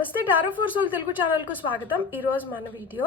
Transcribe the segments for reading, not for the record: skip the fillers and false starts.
నమస్తే tarot for soul Telugu ఛానల్కు స్వాగతం. ఈరోజు మన వీడియో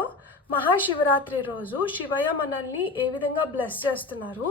మహాశివరాత్రి రోజు శివయ్య మనల్ని ఏ విధంగా బ్లెస్ చేస్తున్నారు,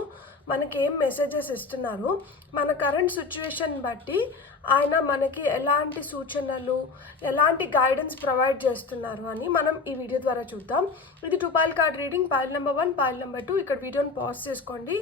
మనకి ఏం మెసేజెస్ ఇస్తున్నారు, మన కరెంట్ సిచ్యువేషన్ బట్టి ఆయన మనకి ఎలాంటి సూచనలు ఎలాంటి గైడెన్స్ ప్రొవైడ్ చేస్తున్నారు అని మనం ఈ వీడియో ద్వారా చూద్దాం. ఇది 2 pile card reading. Pile number 1, pile number 2. ఇక్కడ వీడియోని పాజ్ చేసుకోండి.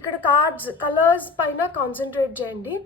ఇక్కడ కార్డ్స్ కలర్స్ పైన కాన్సన్ట్రేట్ చేయండి.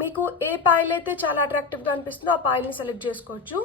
మీకు ఏ పాయిల్ అయితే చాలా అట్రాక్టివ్గా అనిపిస్తుందో ఆ పాయిల్ని సెలెక్ట్ చేసుకోవచ్చు.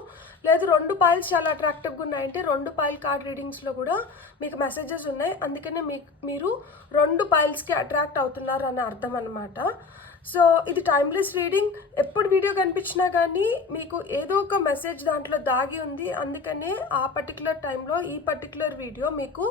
లేదు 2 పాయిల్స్ చాలా అట్రాక్టివ్గా ఉన్నాయంటే 2 పాయిల్ కార్డ్ రీడింగ్స్లో కూడా మీకు మెసేజెస్ ఉన్నాయి. అందుకనే మీరు 2 పాయిల్స్కి అట్రాక్ట్ అవుతున్నారు అని అర్థం అన్నమాట. సో ఇది టైమ్లెస్ రీడింగ్. ఎప్పుడు వీడియో కనిపించినా కానీ మీకు ఏదో ఒక మెసేజ్ దాంట్లో దాగి ఉంది. అందుకనే ఆ పర్టికులర్ టైంలో ఈ పర్టికులర్ వీడియో మీకు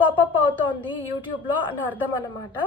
పాపప్ అవుతోంది యూట్యూబ్లో అని అర్థం అన్నమాట.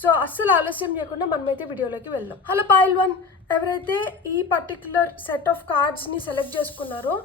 సో అస్సలు ఆలస్యం చేయకుండా మనమైతే వీడియోలోకి వెళ్దాం. హలో పాయిల్ 1, ఎవరైతే ఈ పర్టికులర్ సెట్ ఆఫ్ కార్డ్స్ని సెలెక్ట్ చేసుకున్నారో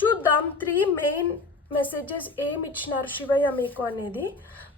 చూద్దాం 3 మెయిన్ మెసేజెస్ ఏమి ఇచ్చినారు శివయ్య మీకు అనేది.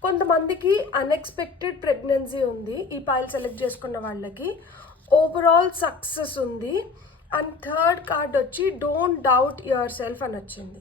కొంతమందికి అన్ఎక్స్పెక్టెడ్ ప్రెగ్నెన్సీ ఉంది ఈ పాయిల్ సెలెక్ట్ చేసుకున్న వాళ్ళకి. ఓవరాల్ సక్సెస్ ఉంది. అండ్ థర్డ్ కార్డ్ వచ్చి డోంట్ డౌట్ యువర్ సెల్ఫ్ అని వచ్చింది.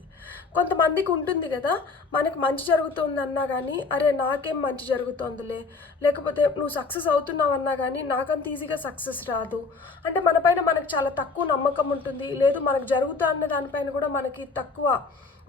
కొంతమందికి ఉంటుంది కదా, మనకు మంచి జరుగుతుందన్నా కానీ అరే నాకేం మంచి జరుగుతుందిలే, లేకపోతే నువ్వు సక్సెస్ అవుతున్నావు అన్నా కానీ నాకంత ఈజీగా సక్సెస్ రాదు అంటే మన పైన మనకు చాలా తక్కువ నమ్మకం ఉంటుంది. లేదు మనకు జరుగుతా అన్న దానిపైన కూడా మనకి తక్కువ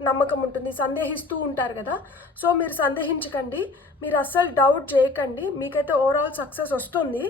నమ్మకం ఉంటుంది. సందేహిస్తూ ఉంటారు కదా. సో మీరు సందేహించకండి, మీరు అస్సలు డౌట్ చేయకండి. మీకైతే ఓవరాల్ సక్సెస్ వస్తుంది.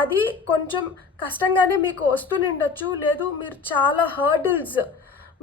అది కొంచెం కష్టంగానే మీకు వస్తుండొచ్చు. లేదు మీరు చాలా హర్డిల్స్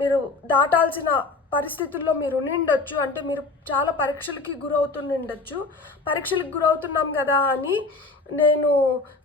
మీరు దాటాల్సిన పరిస్థితుల్లో మీరు ఉండిండొచ్చు. అంటే మీరు చాలా పరీక్షలకి గురవుతుండొచ్చు. పరీక్షలకు గురవుతున్నాం కదా అని నేను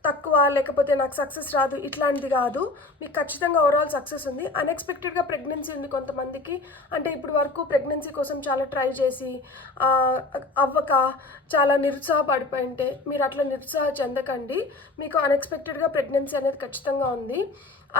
తక్కువ లేకపోతే నాకు సక్సెస్ రాదు ఇట్లాంటిది కాదు. మీకు ఖచ్చితంగా ఓవరాల్ సక్సెస్ ఉంది. అన్ఎక్స్పెక్టెడ్గా ప్రెగ్నెన్సీ ఉంది కొంతమందికి. అంటే ఇప్పుడు వరకు ప్రెగ్నెన్సీ కోసం చాలా ట్రై చేసి అవ్వక చాలా నిరుత్సాహపడిపోయి ఉంటే మీరు అట్లా నిరుత్సాహ చెందకండి. మీకు అన్ఎక్స్పెక్టెడ్గా ప్రెగ్నెన్సీ అనేది ఖచ్చితంగా ఉంది.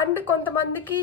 అండ్ కొంతమందికి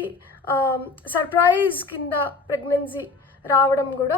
సర్ప్రైజ్ కింద ప్రెగ్నెన్సీ రావడం కూడా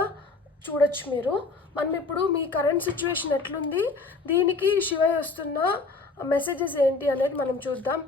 చూడొచ్చు మీరు. మనం ఇప్పుడు మీ కరెంట్ సిచ్యువేషన్ ఎట్లుంది, దీనికి శివయ్య వస్తున్న మెసేజెస్ ఏంటి అనేది మనం చూద్దాం.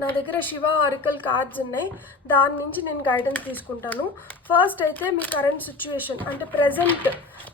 నా దగ్గర శివ ఆరికల్ కార్డ్స్ ఉన్నాయి, దాని నుంచి నేను గైడెన్స్ తీసుకుంటాను. ఫస్ట్ అయితే మీ కరెంట్ సిచ్యువేషన్ అంటే ప్రజెంట్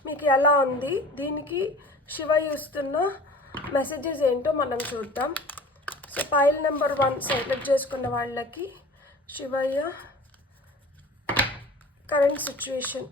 మీకు ఎలా ఉంది, దీనికి శివయ్య వస్తున్న మెసేజెస్ ఏంటో మనం చూద్దాం. సో పైల్ నెంబర్ 1 సెలెక్ట్ చేసుకున్న వాళ్ళకి శివయ్య కరెంట్ సిచ్యువేషన్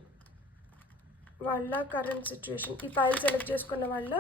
ఈ పైల్ సెలెక్ట్ చేసుకున్న వాళ్ళ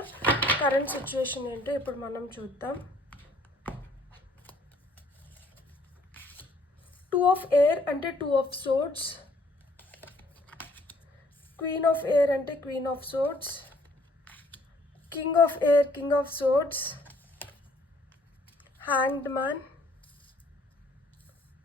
కరెంట్ సిచ్యువేషన్ ఏంటో ఇప్పుడు మనం చూద్దాం. 2 ఆఫ్ ఎయిర్ అంటే 2 of swords, queen of air అంటే queen of swords, king of air king of swords, hanged man.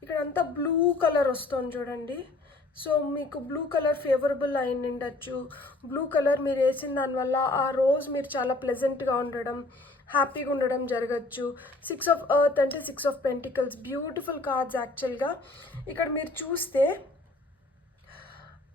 ఇక్కడ అంతా బ్లూ కలర్ వస్తుంది చూడండి. సో మీకు బ్లూ కలర్ ఫేవరబుల్ అయి ఉండొచ్చు. బ్లూ కలర్ మీరు వేసిన దానివల్ల ఆ రోజు మీరు చాలా ప్లెజెంట్గా ఉండడం, హ్యాపీగా ఉండడం జరగచ్చు. 6 ఆఫ్ ఎర్త్ అంటే 6 ఆఫ్ పెంటికల్స్, బ్యూటిఫుల్ కార్డ్స్ యాక్చువల్గా. ఇక్కడ మీరు చూస్తే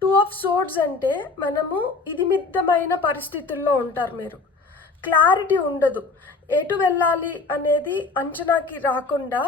2 ఆఫ్ సోర్డ్స్ అంటే మనము ఇదిమిద్దమైన పరిస్థితుల్లో ఉంటారు. మీరు క్లారిటీ ఉండదు, ఎటు వెళ్ళాలి అనేది అంచనాకి రాకుండా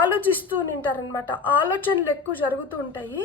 ఆలోచిస్తూ ఉంటారనమాట. ఆలోచనలు ఎక్కువ జరుగుతూ ఉంటాయి,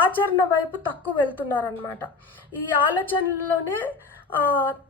ఆచరణ వైపు తక్కువ వెళ్తున్నారనమాట. ఈ ఆలోచనలోనే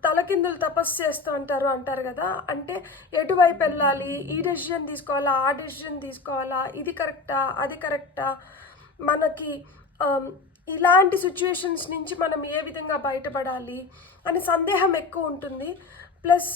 తలకిందులు తపస్సు చేస్తూ అంటారు కదా. అంటే ఎటువైపు వెళ్ళాలి, ఈ డెసిషన్ తీసుకోవాలా, ఆ డెసిషన్ తీసుకోవాలా, ఇది కరెక్టా అది కరెక్టా, మనకి ఇలాంటి సిచ్యువేషన్స్ నుంచి మనం ఏ విధంగా బయటపడాలి అని సందేహం ఎక్కువ ఉంటుంది. ప్లస్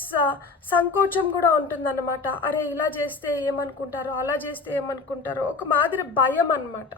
సంకోచం కూడా ఉంటుందన్నమాట. అరే ఇలా చేస్తే ఏమనుకుంటారో, అలా చేస్తే ఏమనుకుంటారో, ఒక మాదిరి భయం అన్నమాట.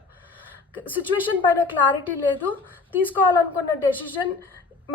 సిచ్యువేషన్ పైన క్లారిటీ లేదు, తీసుకోవాలనుకున్న డెసిషన్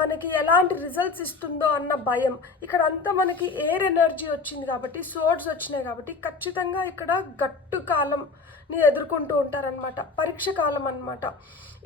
మనకి ఎలాంటి రిజల్ట్స్ ఇస్తుందో అన్న భయం. ఇక్కడ అంతా మనకి ఎయిర్ ఎనర్జీ వచ్చింది కాబట్టి, సోర్డ్స్ వచ్చినాయి కాబట్టి ఖచ్చితంగా ఇక్కడ గట్టు కాలంని ఎదుర్కొంటూ ఉంటారనమాట. పరీక్ష కాలం అన్నమాట.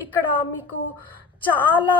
ఇక్కడ మీకు చాలా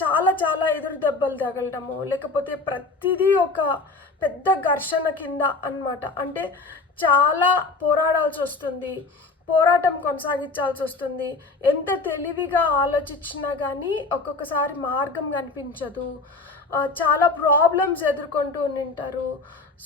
చాలా చాలా ఎదురు దెబ్బలు తగలడము, లేకపోతే ప్రతిదీ ఒక పెద్ద ఘర్షణ కింద అన్నమాట. అంటే చాలా పోరాడాల్సి వస్తుంది, పోరాటం కొనసాగించాల్సి వస్తుంది. ఎంత తెలివిగా ఆలోచించినా కానీ ఒక్కొక్కసారి మార్గం కనిపించదు. చాలా ప్రాబ్లమ్స్ ఎదుర్కొంటూ ఉంటారు.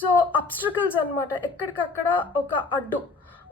సో అబ్స్ట్రకల్స్ అన్నమాట, ఎక్కడికక్కడ ఒక అడ్డు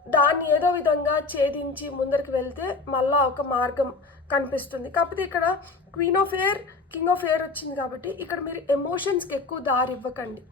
దాన్ని ఏదో విధంగా ఛేదించి ముందరికి వెళ్తే మళ్ళా ఒక మార్గం కనిపిస్తుంది. కాకపోతే ఇక్కడ queen of air, king of air వచ్చింది కాబట్టి ఇక్కడ మీరు ఎమోషన్స్కి ఎక్కువ దారి ఇవ్వకండి.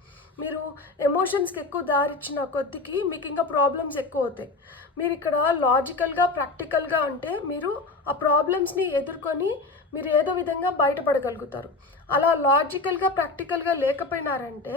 మీరు ఎమోషన్స్కి ఎక్కువ దారి ఇచ్చిన కొద్దికి మీకు ఇంకా ప్రాబ్లమ్స్ ఎక్కువ అవుతాయి. మీరు ఇక్కడ లాజికల్గా ప్రాక్టికల్గా అంటే మీరు ఆ ప్రాబ్లమ్స్ని ఎదుర్కొని మీరు ఏదో విధంగా బయటపడగలుగుతారు. అలా లాజికల్గా ప్రాక్టికల్గా లేకపోయినారంటే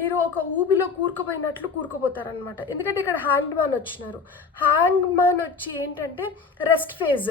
మీరు ఒక ఊబిలో కూరుకుపోయినట్లు కూరుకుపోతారనమాట. ఎందుకంటే ఇక్కడ హ్యాంగ్ మ్యాన్ వచ్చినారు. హ్యాంగ్ మ్యాన్ వచ్చి ఏంటంటే రెస్ట్ ఫేజ్.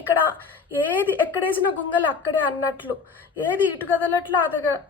ఇక్కడ ఏది ఎక్కడేసిన గుంగలు అక్కడే అన్నట్లు, ఏది ఇటు కదలట్లు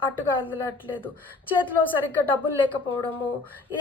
అటు కదలట్లేదు, చేతిలో సరిగ్గా డబ్బులు లేకపోవడము,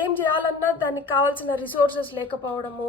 ఏం చేయాలన్నా దానికి కావాల్సిన రిసోర్సెస్ లేకపోవడము,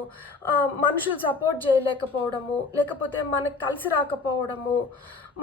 మనుషులు సపోర్ట్ చేయలేకపోవడము, లేకపోతే మనకి కలిసి రాకపోవడము,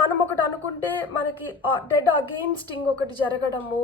మనం ఒకటి అనుకుంటే మనకి డెడ్ అగెయిన్స్ట్ ఇంకొకటి జరగడము,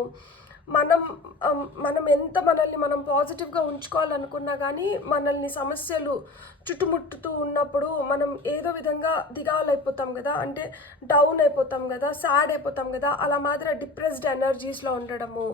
మనం ఎంత మనల్ని మనం పాజిటివ్గా ఉంచుకోవాలనుకున్నా కానీ మనల్ని సమస్యలు చుట్టుముట్టుతూ ఉన్నప్పుడు మనం ఏదో విధంగా దిగాలైపోతాం కదా, అంటే డౌన్ అయిపోతాం కదా, సాడ్ అయిపోతాం కదా, అలా మాత్రం డిప్రెస్డ్ ఎనర్జీస్లో ఉండడము.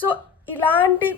సో ఇలాంటి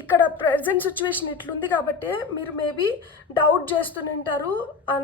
ఇక్కడ ప్రజెంట్ సిచ్యువేషన్ ఇట్లుంది కాబట్టి మీరు మేబీ డౌట్ చేస్తుంటారు,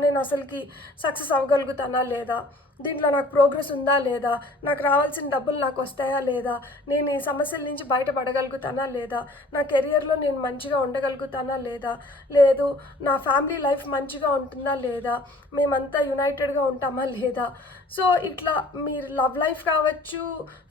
నేను అసలుకి సక్సెస్ అవ్వగలుగుతానా లేదా, దీంట్లో నాకు ప్రోగ్రెస్ ఉందా లేదా, నాకు రావాల్సిన డబ్బులు నాకు వస్తాయా లేదా, నేను ఈ సమస్యల నుంచి బయటపడగలుగుతానా లేదా, నా కెరియర్లో నేను మంచిగా ఉండగలుగుతానా లేదా, లేదు నా ఫ్యామిలీ లైఫ్ మంచిగా ఉంటుందా లేదా, మేమంతా యునైటెడ్గా ఉంటామా లేదా. సో ఇట్లా మీరు లవ్ లైఫ్ కావచ్చు,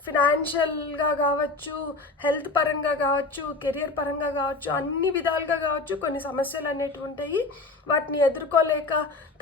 ఫినాన్షియల్గా కావచ్చు, హెల్త్ పరంగా కావచ్చు, కెరియర్ పరంగా కావచ్చు, అన్ని విధాలుగా కావచ్చు కొన్ని సమస్యలు అనేటివి ఉంటాయి. వాటిని ఎదుర్కోలేక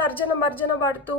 తర్జన మర్జన పడుతూ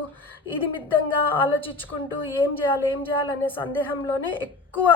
ఇది మిద్దంగా ఆలోచించుకుంటూ ఏం చేయాలనే సందేహంలోనే ఎక్కువ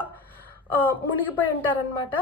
మునిగిపోయి ఉంటారనమాట.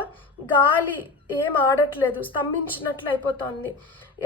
గాలి ఏం ఆడట్లేదు, స్తంభించినట్లు అయిపోతుంది.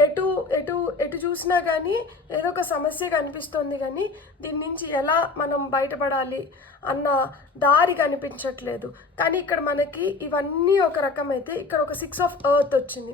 ఎటు ఎటు ఎటు చూసినా కానీ ఏదో ఒక సమస్య కనిపిస్తుంది, కానీ దీని నుంచి ఎలా మనం బయటపడాలి అన్న దారి కనిపించట్లేదు. కానీ ఇక్కడ మనకి ఇవన్నీ ఒక రకమైతే ఇక్కడ ఒక 6 ఆఫ్ ఎర్త్ వచ్చింది.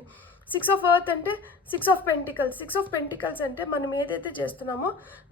6 ఆఫ్ ఎర్త్ అంటే 6 ఆఫ్ పెంటికల్స్. 6 ఆఫ్ పెంటికల్స్ అంటే మనం ఏదైతే చేస్తున్నామో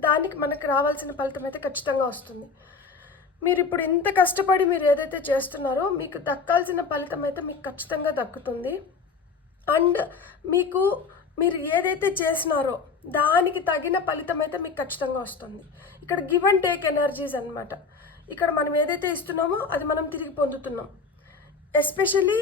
దానికి మనకు రావాల్సిన ఫలితం అయితే ఖచ్చితంగా వస్తుంది. మీరు ఇప్పుడు ఇంత కష్టపడి మీరు ఏదైతే చేస్తున్నారో మీకు దక్కాల్సిన ఫలితం అయితే మీకు ఖచ్చితంగా దక్కుతుంది. అండ్ మీరు ఏదైతే చేసినారో దానికి తగిన ఫలితం అయితే మీకు ఖచ్చితంగా వస్తుంది. ఇక్కడ గివ్ అండ్ టేక్ ఎనర్జీస్ అనమాట. ఇక్కడ మనం ఏదైతే ఇస్తున్నామో అది మనం తిరిగి పొందుతున్నాం. Especially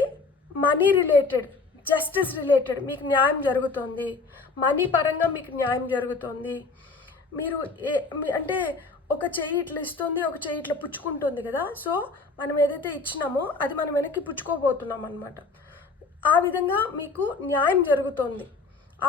money related, justice related మీకు న్యాయం జరుగుతుంది. మనీ పరంగా మీకు న్యాయం జరుగుతుంది. మీరు అంటే ఒక చెయ్యి ఇట్లా ఇస్తుంది, ఒక చెయ్యి ఇట్లా పుచ్చుకుంటుంది కదా. సో మనం ఏదైతే ఇచ్చినామో అది మనం వెనక్కి పుచ్చుకోబోతున్నాం అనమాట. ఆ విధంగా మీకు న్యాయం జరుగుతుంది.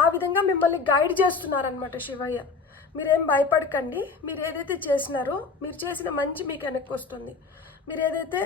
ఆ విధంగా మిమ్మల్ని గైడ్ చేస్తున్నారనమాట శివయ్య. మీరేం భయపడకండి. మీరు ఏదైతే చేసినారో మీరు చేసిన మంచి మీకు వెనక్కి వస్తుంది. మీరు ఏదైతే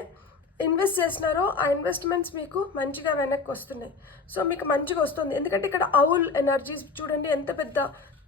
ఇన్వెస్ట్ చేసినారో ఆ ఇన్వెస్ట్మెంట్స్ మీకు మంచిగా వెనక్కి వస్తున్నాయి. సో మీకు మంచిగా వస్తుంది. ఎందుకంటే ఇక్కడ అవుల్ ఎనర్జీస్ చూడండి, ఎంత పెద్ద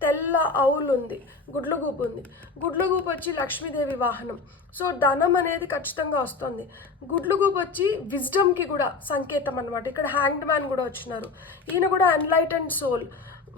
తెల్ల అవుల్ ఉంది, గుడ్లగూపు ఉంది. గుడ్లగూపు వచ్చి లక్ష్మీదేవి వాహనం. సో ధనం అనేది ఖచ్చితంగా వస్తుంది. గుడ్లగూపు వచ్చి విజ్డమ్కి కూడా సంకేతం అనమాట. ఇక్కడ హ్యాంగ్డ్ మ్యాన్ కూడా వచ్చినారు. ఈయన కూడా ఎన్లైటెండ్ సోల్,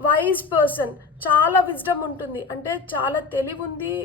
వైజ్ పర్సన్, చాలా విజ్డమ్ ఉంటుంది, అంటే చాలా తెలివి ఉంది,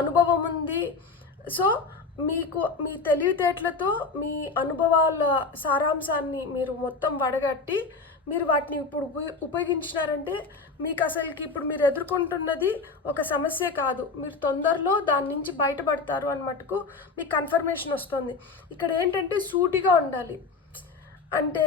అనుభవం ఉంది. సో మీ తెలివితేటలతో మీ అనుభవాల సారాంశాన్ని మీరు మొత్తం వడగట్టి మీరు వాటిని ఇప్పుడు ఉపయోగించినారంటే మీకు అసలుకి ఇప్పుడు మీరు ఎదుర్కొంటున్నది ఒక సమస్య కాదు, మీరు తొందరలో దాని నుంచి బయటపడతారు అని మటుకు మీకు కన్ఫర్మేషన్ వస్తుంది. ఇక్కడ ఏంటంటే సూటిగా ఉండాలి, అంటే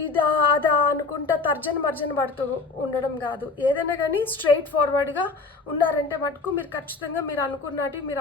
అదా అనుకుంటా తర్జన మర్జన పడుతూ ఉండడం కాదు. ఏదైనా కానీ స్ట్రైట్ ఫార్వర్డ్గా ఉన్నారంటే మటుకు మీరు ఖచ్చితంగా మీరు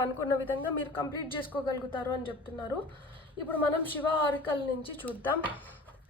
అనుకున్న విధంగా మీరు కంప్లీట్ చేసుకోగలుగుతారు అని చెప్తున్నారు. ఇప్పుడు మనం శివ ఆరికల్ నుంచి చూద్దాం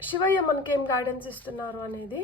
శివయ్య మనకేం గైడెన్స్ ఇస్తున్నారు అనేది.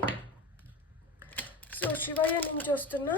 సో శివయ్య నుంచి వస్తున్న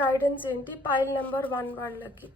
గైడెన్స్ ఏంటి, పైల్ నెంబర్ 1 వాళ్ళకి.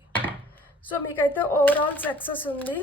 సో మీకైతే ఓవరాల్ సక్సెస్ ఉంది.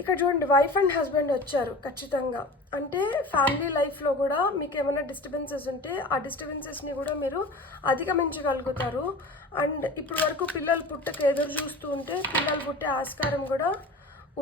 ఇక్కడ చూడండి, వైఫ్ అండ్ హస్బెండ్ వచ్చారు ఖచ్చితంగా. అంటే ఫ్యామిలీ లైఫ్లో కూడా మీకు ఏమైనా డిస్టర్బెన్సెస్ ఉంటే ఆ డిస్టర్బెన్సెస్ని కూడా మీరు అధిగమించగలుగుతారు. అండ్ ఇప్పుడు వరకు పిల్లలు పుట్టక ఎదురు చూస్తూ ఉంటే పిల్లలు పుట్టే ఆస్కారం కూడా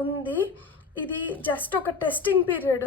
ఉంది. ఇది జస్ట్ ఒక టెస్టింగ్ పీరియడ్.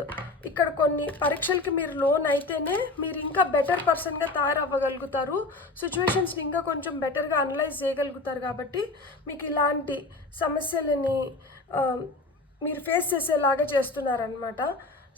ఇక్కడ కొన్ని పరీక్షలకి మీరు లోన్ అయితేనే మీరు ఇంకా బెటర్ పర్సన్గా తయారవ్వగలుగుతారు. సిచ్యువేషన్స్ని ఇంకా కొంచెం బెటర్గా అనలైజ్ చేయగలుగుతారు. కాబట్టి మీకు ఇలాంటి సమస్యలని మీరు ఫేస్ చేసేలాగా చేస్తున్నారనమాట.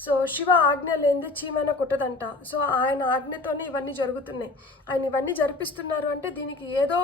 సో శివ ఆజ్ఞ లేనిది చీమైనా కుట్టదంట. సో ఆయన ఆజ్ఞతోనే ఇవన్నీ జరుగుతున్నాయి. ఆయన ఇవన్నీ జరిపిస్తున్నారు అంటే దీనికి ఏదో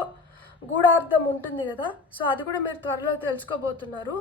గూఢార్థం ఉంటుంది కదా. సో అది కూడా మీరు త్వరలో తెలుసుకోబోతున్నారు.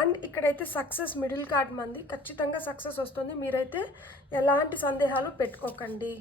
అండ్ ఇక్కడైతే సక్సెస్ మిడిల్ కార్డ్ మంది, ఖచ్చితంగా సక్సెస్ వస్తుంది. మీరైతే ఎలాంటి సందేహాలు పెట్టుకోకండి.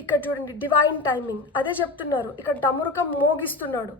ఇక్కడ చూడండి డివైన్ టైమింగ్ అదే చెప్తున్నారు. ఇక్కడ డమరుకం మోగిస్తున్నాడు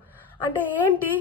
అంటే ఏంటి,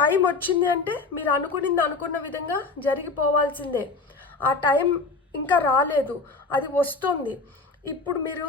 టైం వచ్చింది అంటే మీరు అనుకున్న విధంగా జరిగిపోవాల్సిందే. ఆ టైం ఇంకా రాలేదు, అది వస్తుంది. ఇప్పుడు మీరు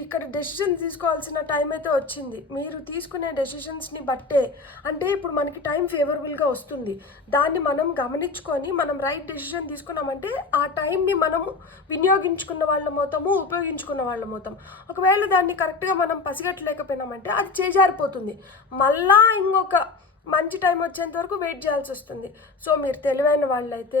ఇక్కడ డెసిషన్ తీసుకోవాల్సిన టైం అయితే వచ్చింది. మీరు తీసుకునే డెసిషన్స్ని బట్టే అంటే ఇప్పుడు మనకి టైం ఫేవరబుల్గా వస్తుంది. దాన్ని మనం గమనించుకొని మనం రైట్ డెసిషన్ తీసుకున్నామంటే ఆ టైంని మనము వినియోగించుకున్న వాళ్ళం అవుతాము, ఉపయోగించుకున్న వాళ్ళం అవుతాం. ఒకవేళ దాన్ని కరెక్ట్గా మనం పసిగట్టలేకపోయినామంటే అది చేజారిపోతుంది. మళ్ళా ఇంకొక మంచి టైం వచ్చేంత వరకు వెయిట్ చేయాల్సి వస్తుంది. సో మీరు తెలివైన వాళ్ళైతే,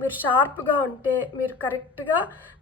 మీరు షార్ప్గా ఉంటే, మీరు కరెక్ట్గా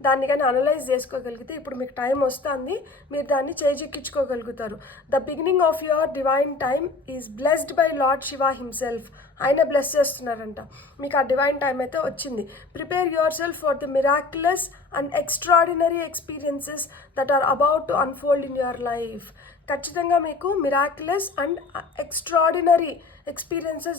దాన్ని కానీ అనలైజ్ చేసుకోగలిగితే ఇప్పుడు మీకు టైం వస్తుంది, మీరు దాన్ని చేజిక్కించుకోగలుగుతారు. The beginning of your divine time is blessed by lord Shiva himself. ఆయన బ్లెస్ చేస్తున్నారంట. మీకు ఆ డివైన్ టైం అయితే వచ్చింది. Prepare yourself for the miraculous and extraordinary experiences that are about to unfold in your life. ఖచ్చితంగా మీకు miraculous and extraordinary experiences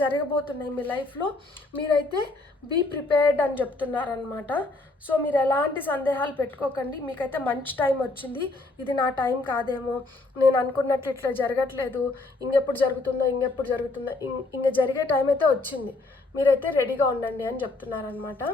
జరగబోతున్నాయి మీ లైఫ్లో. మీరైతే బీ ప్రిపేర్డ్ అని చెప్తున్నారనమాట. సో మీరు ఎలాంటి సందేహాలు పెట్టుకోకండి. మీకైతే మంచి టైం వచ్చింది. ఇది నా టైం కాదేమో, నేను అనుకున్నట్లు ఇట్లా జరగట్లేదు, ఇంకెప్పుడు జరుగుతుందో ఇంక జరిగే టైం అయితే వచ్చింది, మీరైతే రెడీగా ఉండండి అని చెప్తున్నారనమాట.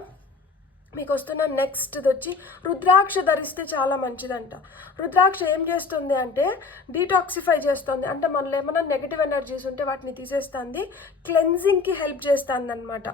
మీకు వస్తున్న నెక్స్ట్ది వచ్చి రుద్రాక్ష ధరిస్తే చాలా మంచిదంట. రుద్రాక్ష ఏం చేస్తుంది అంటే డీటాక్సిఫై చేస్తుంది, అంటే మనలో ఏమైనా నెగిటివ్ ఎనర్జీస్ ఉంటే వాటిని తీసేస్తుంది, క్లెన్జింగ్కి హెల్ప్ చేస్తుంది అనమాట.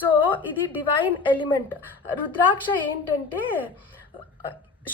సో ఇది డివైన్ ఎలిమెంట్. రుద్రాక్ష ఏంటంటే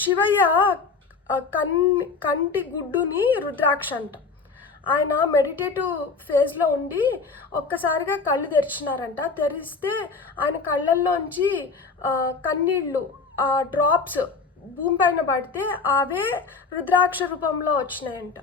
శివయ్య కంటి గుడ్డుని రుద్రాక్ష అంట. ఆయన మెడిటేటివ్ ఫేజ్లో ఉండి ఒక్కసారిగా కళ్ళు తెరిచినారంట. తెరిస్తే ఆయన కళ్ళల్లోంచి కన్నీళ్ళు డ్రాప్స్ భూమి పైన పడితే అవే రుద్రాక్ష రూపంలో వచ్చినాయంట.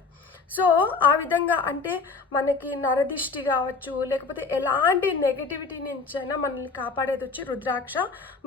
సో ఆ విధంగా అంటే మనకి నరదిష్టి కావచ్చు, లేకపోతే ఎలాంటి నెగిటివిటీ నుంచైనా మనల్ని కాపాడేది వచ్చి రుద్రాక్ష.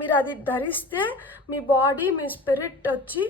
మీరు అది ధరిస్తే మీ బాడీ, మీ స్పిరిట్ వచ్చి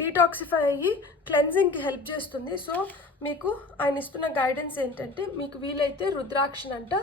డీటాక్సిఫై అయ్యి క్లెన్జింగ్కి హెల్ప్ చేస్తుంది. సో మీకు ఆయన ఇస్తున్న గైడెన్స్ ఏంటంటే మీకు వీలైతే రుద్రాక్షనంట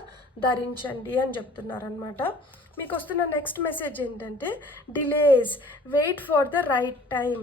ధరించండి అని చెప్తున్నారనమాట. మీకు వస్తున్న నెక్స్ట్ మెసేజ్ ఏంటంటే delays, wait for the right time.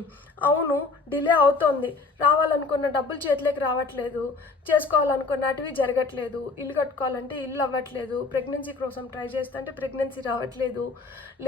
అవును, డిలే అవుతోంది, రావాలనుకున్న డబ్బులు చేతిలోకి రావట్లేదు, చేసుకోవాలనుకున్నటివి జరగట్లేదు, ఇల్లు కట్టుకోవాలంటే ఇల్లు అవ్వట్లేదు, ప్రెగ్నెన్సీ కోసం ట్రై చేస్తుంటే ప్రెగ్నెన్సీ రావట్లేదు,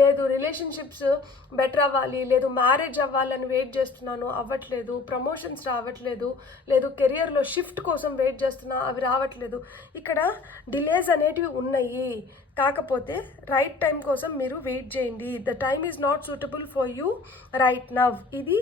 లేదు రిలేషన్షిప్స్ బెటర్ అవ్వాలి, లేదు మ్యారేజ్ అవ్వాలని వెయిట్ చేస్తున్నాను అవ్వట్లేదు, ప్రమోషన్స్ రావట్లేదు, లేదు కెరియర్లో షిఫ్ట్ కోసం వెయిట్ చేస్తున్నా అవి రావట్లేదు. ఇక్కడ డిలేస్ అనేటివి ఉన్నాయి. కాకపోతే రైట్ టైం కోసం మీరు వెయిట్ చేయండి. The time is not suitable for you right now. ఇది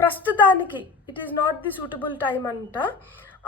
ప్రస్తుతానికి it is not the suitable time అంట.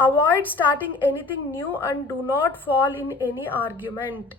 Avoid starting anything new and do not fall in any argument.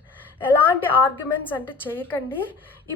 ఎలాంటి ఆర్గ్యుమెంట్స్ అంటే చేయకండి.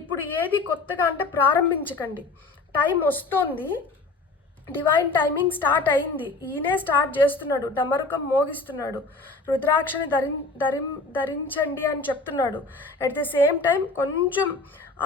ఇప్పుడు ఏది కొత్తగా అంటే ప్రారంభించకండి. టైం వస్తుంది, డివైన్ టైమింగ్ స్టార్ట్ అయింది, ఈయనే స్టార్ట్ చేస్తున్నాడు, డమరుకం మోగిస్తున్నాడు, రుద్రాక్షని ధరించండి అని చెప్తున్నాడు. అట్ ద సేమ్ టైం కొంచెం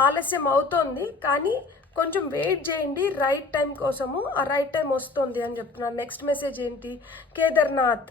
ఆలస్యం అవుతోంది, కానీ కొంచెం వెయిట్ చేయండి రైట్ టైం కోసము, ఆ రైట్ టైం వస్తుంది అని చెప్తున్నాడు. నెక్స్ట్ మెసేజ్ ఏంటి, Kedarnath,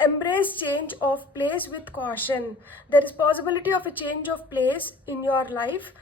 embrace change of place with caution. There is possibility of a change of place in your life.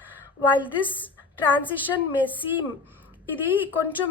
While this transition may seem, ఇది కొంచెం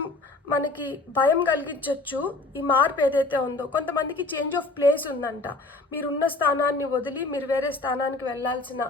మనకి భయం కలిగించవచ్చు. ఈ మార్పు ఏదైతే ఉందో, కొంతమందికి చేంజ్ ఆఫ్ ప్లేస్ ఉందంట. మీరున్న స్థానాన్ని వదిలి మీరు వేరే స్థానానికి వెళ్ళాల్సిన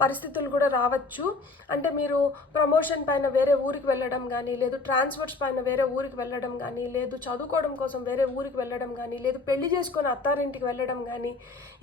పరిస్థితులు కూడా రావచ్చు. అంటే మీరు ప్రమోషన్ పైన వేరే ఊరికి వెళ్ళడం కానీ, లేదు ట్రాన్స్ఫర్స్ పైన వేరే ఊరికి వెళ్ళడం కానీ, లేదు చదువుకోవడం కోసం వేరే ఊరికి వెళ్ళడం కానీ, లేదు పెళ్లి చేసుకొని అత్తారింటికి వెళ్ళడం కానీ,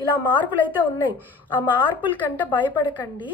ఇలా మార్పులు అయితే ఉన్నాయి. ఆ మార్పుల కంటే భయపడకండి.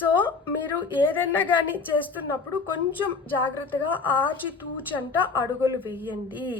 సో మీరు ఏదైనా కానీ చేస్తున్నప్పుడు కొంచెం జాగ్రత్తగా ఆచితూచంట అడుగులు వేయండి.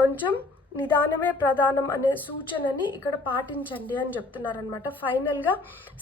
కొంచెం నిదానమే ప్రధానం అనే సూచనని ఇక్కడ పాటించండి అని చెప్తున్నారనమాట. ఫైనల్గా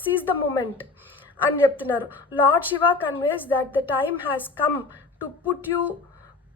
సీజ్ ద మూమెంట్ అని చెప్తున్నారు. Lord Shiva conveys that the time has come to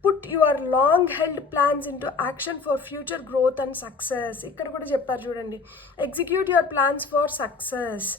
put your long held plans in to action for future growth and success. ఇక్కడ కూడా చెప్పారు చూడండి, execute your plans for success.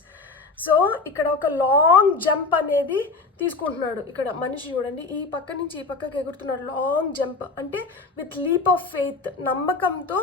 So ఇక్కడ ఒక లాంగ్ జంప్ అనేది తీసుకుంటున్నాడు. ఇక్కడ మనిషి చూడండి, ఈ పక్క నుంచి ఈ పక్కకి ఎగురుతున్నాడు. లాంగ్ జంప్ అంటే విత్ లీప్ ఆఫ్ ఫెయిత్, నమ్మకంతో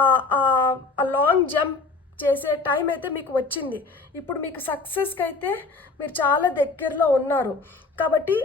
ఆ లాంగ్ జంప్ చేసే టైం అయితే మీకు వచ్చింది. ఇప్పుడు మీకు సక్సెస్కి అయితే మీరు చాలా దగ్గరలో ఉన్నారు. కాబట్టి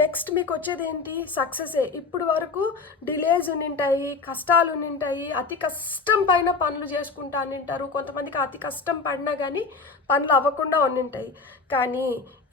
నెక్స్ట్ మీకు వచ్చేది ఏంటి? సక్సెసే. ఇప్పుడు వరకు డిలేస్ ఉనింటాయి, కష్టాలు ఉనింటాయి, అతి కష్టం పైన పనులు చేసుకుంటా అనింటారు. కొంతమందికి అతి కష్టం పడినా కానీ పనులు అవ్వకుండా ఉనింటాయి. కానీ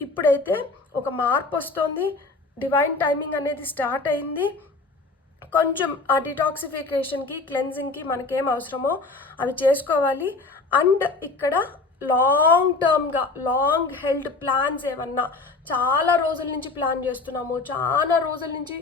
ఇప్పుడైతే ఒక మార్పు వస్తుంది. డివైన్ టైమింగ్ అనేది స్టార్ట్ అయింది. కొంచెం ఆ డిటాక్సిఫికేషన్కి, క్లెన్జింగ్కి మనకేం అవసరమో అవి చేసుకోవాలి. అండ్ ఇక్కడ లాంగ్ టర్మ్గా లాంగ్ హెల్డ్ ప్లాన్స్ ఏమన్నా చాలా రోజుల నుంచి ప్లాన్ చేస్తున్నాము, చాలా రోజుల నుంచి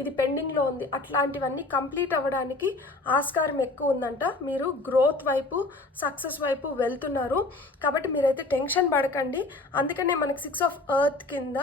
ఇది పెండింగ్లో ఉంది, అట్లాంటివన్నీ కంప్లీట్ అవ్వడానికి ఆస్కారం ఎక్కువ ఉందంట. మీరు గ్రోత్ వైపు, సక్సెస్ వైపు వెళ్తున్నారు. కాబట్టి మీరైతే టెన్షన్ పడకండి. అందుకనే మనకి 6 ఆఫ్ ఎర్త్ కింద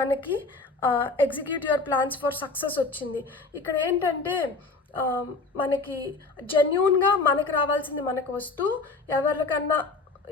మనకి execute your plans for success వచ్చింది. ఇక్కడ ఏంటంటే మనకి జెన్యూన్గా మనకు రావాల్సింది మనకు వస్తూ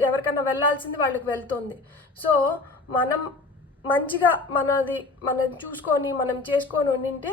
ఎవరికన్నా వెళ్ళాల్సింది వాళ్ళకి వెళ్తుంది. సో మనం మంచిగా మనం చూసుకొని మనం చేసుకొని ఉండింటే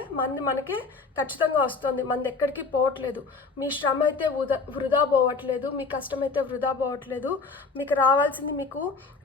మనకే ఖచ్చితంగా వస్తుంది. మనది ఎక్కడికి పోవట్లేదు. మీ శ్రమ అయితే వృధా పోవట్లేదు, మీ కష్టం అయితే వృధా పోవట్లేదు. మీకు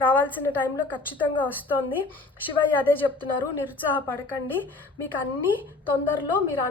రావాల్సిన టైంలో ఖచ్చితంగా వస్తుంది. శివయ్య అదే చెప్తున్నారు, నిరుత్సాహపడకండి. మీకు అన్నీ తొందరలో మీరు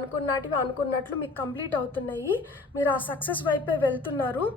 అనుకున్నట్లు మీకు కంప్లీట్ అవుతున్నాయి. మీరు ఆ సక్సెస్ వైపే వెళ్తున్నారు.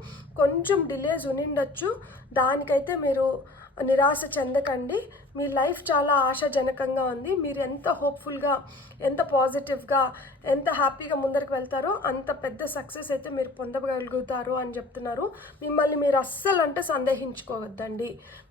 కొంచెం డిలేస్ ఉనిండొచ్చు, దానికైతే మీరు నిరాశ చెందకండి. మీ లైఫ్ చాలా ఆశాజనకంగా ఉంది. మీరు ఎంత హోప్ఫుల్గా, ఎంత పాజిటివ్గా, ఎంత హ్యాపీగా ముందరికి వెళ్తారో అంత పెద్ద సక్సెస్ అయితే మీరు పొందగలుగుతారు అని చెప్తున్నారు. మిమ్మల్ని మీరు అస్సలు సందేహించుకోవద్దండి.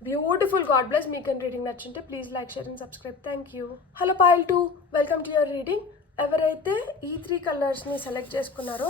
బ్యూటిఫుల్. God bless. మీకు రీడింగ్ నచ్చింటే please like, share and subscribe. Thank you. Hello pile 2, welcome to your reading. ఎవరైతే ఈ 3 కలర్స్ని సెలెక్ట్ చేసుకున్నారో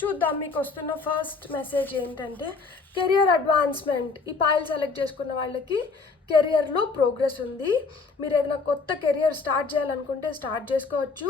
చూద్దాం. మీకు వస్తున్న ఫస్ట్ మెసేజ్ ఏంటంటే కెరియర్ అడ్వాన్స్మెంట్. ఈ పాయిల్ సెలెక్ట్ చేసుకున్న వాళ్ళకి కెరియర్లో ప్రోగ్రెస్ ఉంది. మీరు ఏదైనా కొత్త కెరియర్ స్టార్ట్ చేయాలనుకుంటే స్టార్ట్ చేసుకోవచ్చు.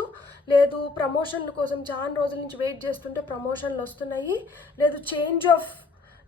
లేదు ప్రమోషన్ల కోసం చాలా రోజుల నుంచి వెయిట్ చేస్తుంటే ప్రమోషన్లు వస్తున్నాయి. లేదు చేంజ్ ఆఫ్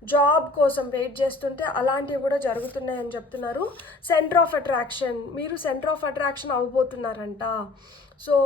జాబ్ కోసం వెయిట్ చేస్తుంటే అలాంటివి కూడా జరుగుతున్నాయని చెప్తున్నారు. Centre of attraction. మీరు సెంటర్ ఆఫ్ అట్రాక్షన్ అవ్వబోతున్నారంట. సో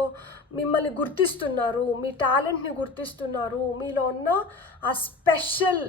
మిమ్మల్ని గుర్తిస్తున్నారు, మీ టాలెంట్ని గుర్తిస్తున్నారు. మీలో ఉన్న ఆ స్పెషల్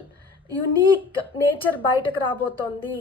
యునీక్ నేచర్ బయటకు రాబోతోంది.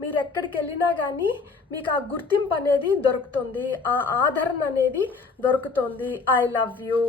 మీరు ఎక్కడికి వెళ్ళినా కానీ మీకు ఆ గుర్తింపు అనేది దొరుకుతుంది, ఆ ఆదరణ అనేది దొరుకుతుంది. I love you.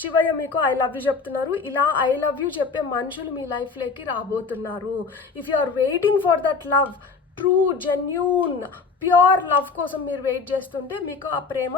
శివయ్య మీకు ఐ లవ్ యూ చెప్తున్నారు. ఇలా ఐ లవ్ యూ చెప్పే మనుషులు మీ లైఫ్లోకి రాబోతున్నారు. If you are waiting for that love, true genuine pure love కోసం మీరు వెయిట్ చేస్తుంటే మీకు ఆ ప్రేమ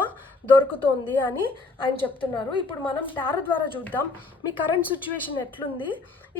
దొరుకుతుంది అని ఆయన చెప్తున్నారు. ఇప్పుడు మనం టారో ద్వారా చూద్దాం మీ కరెంట్ సిచ్యువేషన్ ఎట్లుంది,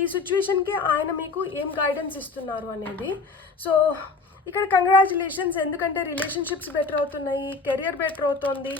ఈ సిచ్యువేషన్కి ఆయన మీకు ఏం గైడెన్స్ ఇస్తున్నారు అనేది. సో ఇక్కడ కంగ్రాచులేషన్స్, ఎందుకంటే రిలేషన్షిప్స్ బెటర్ అవుతున్నాయి, కెరియర్ బెటర్ అవుతుంది,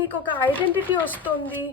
మీకు ఒక ఐడెంటిటీ వస్తుంది,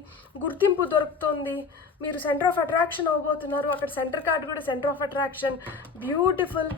గుర్తింపు దొరుకుతుంది, మీరు సెంటర్ ఆఫ్ అట్రాక్షన్ అవ్వబోతున్నారు. అక్కడ సెంటర్ కార్డ్ కూడా center of attraction. Beautiful.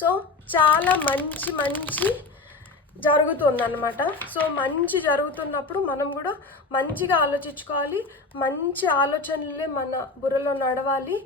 So చాలా మంచి జరుగుతుందన్నమాట. సో మంచి జరుగుతున్నప్పుడు మనం కూడా మంచిగా ఆలోచించుకోవాలి. మంచి ఆలోచనలే మన బుర్రలో నడవాలి.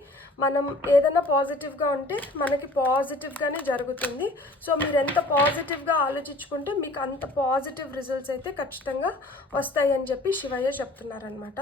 మనం ఏదైనా పాజిటివ్గా ఉంటే మనకి పాజిటివ్గానే జరుగుతుంది. సో మీరు ఎంత పాజిటివ్గా ఆలోచించుకుంటే మీకు అంత పాజిటివ్ రిజల్ట్స్ అయితే ఖచ్చితంగా వస్తాయి అని చెప్పి శివయ్య చెప్తున్నారనమాట.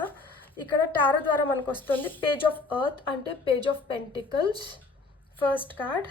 ఇక్కడ టారో ద్వారా మనకు వస్తుంది పేజ్ ఆఫ్ ఎర్త్ అంటే page of pentacles. First card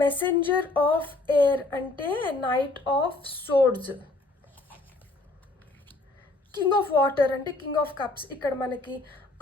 messenger of air అంటే knight of swords. King of water అంటే కింగ్ ఆఫ్ కప్స్. ఇక్కడ మనకి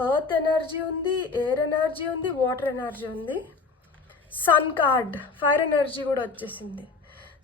ఎర్త్ ఎనర్జీ ఉంది, ఎయిర్ ఎనర్జీ ఉంది, వాటర్ ఎనర్జీ ఉంది. సన్ కార్డ్, ఫైర్ ఎనర్జీ కూడా వచ్చేసింది.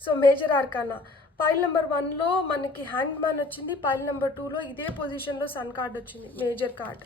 So major arcana. Pile number 1లో మనకి హ్యాంగ్ మ్యాన్ వచ్చింది, పైల్ నెంబర్ 2లో ఇదే పొజిషన్లో సన్ కార్డ్ వచ్చింది, major card.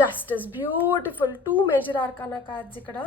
Justice. Beautiful. 2 major arcana cards ఇక్కడ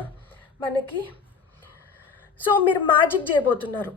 మనకి. సో మీరు మ్యాజిక్ చేయబోతున్నారు.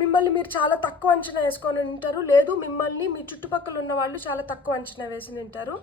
మిమ్మల్ని మీరు చాలా తక్కువ అంచనా వేసుకొని ఉంటారు, లేదు మిమ్మల్ని మీ చుట్టుపక్కల ఉన్న వాళ్ళు చాలా తక్కువ అంచనా వేసి ఉంటారు.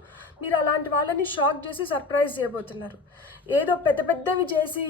మీరు అలాంటి వాళ్ళని షాక్ చేసి సర్ప్రైజ్ చేయబోతున్నారు. ఏదో పెద్దవి చేసి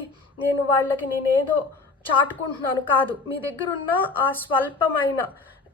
నేనేదో చాటుకుంటున్నాను కాదు. మీ దగ్గర ఉన్న ఆ స్వల్పమైన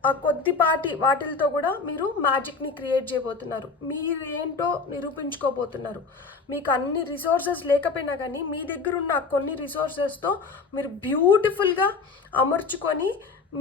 ఆ కొద్దిపాటి వాటిలతో కూడా మీరు మ్యాజిక్ని క్రియేట్ చేయబోతున్నారు. మీరేంటో నిరూపించుకోబోతున్నారు. మీకు అన్ని రిసోర్సెస్ లేకపోయినా కానీ మీ దగ్గర ఉన్న కొన్ని రిసోర్సెస్తో మీరు బ్యూటిఫుల్గా అమర్చుకొని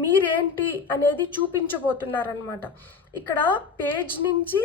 మీరేంటి అనేది చూపించబోతున్నారనమాట. ఇక్కడ పేజ్ నుంచి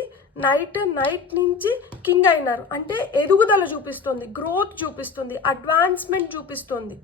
నైట్ నుంచి కింగ్ అయినారు అంటే ఎదుగుదల చూపిస్తుంది, గ్రోత్ చూపిస్తుంది, అడ్వాన్స్మెంట్ చూపిస్తుంది.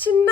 చిన్న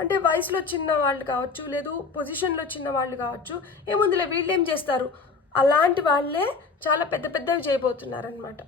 అంటే వయసులో చిన్న వాళ్ళు కావచ్చు, లేదు పొజిషన్లో చిన్న వాళ్ళు కావచ్చు, ఏముందిలే వీళ్ళు ఏం చేస్తారు, అలాంటి వాళ్ళే చాలా పెద్ద పెద్దవి చేయబోతున్నారనమాట.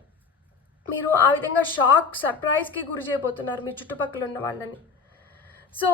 మీరు ఆ విధంగా సర్ప్రైజ్కి గురి చేయబోతున్నారు మీ చుట్టుపక్కల ఉన్న వాళ్ళని. సో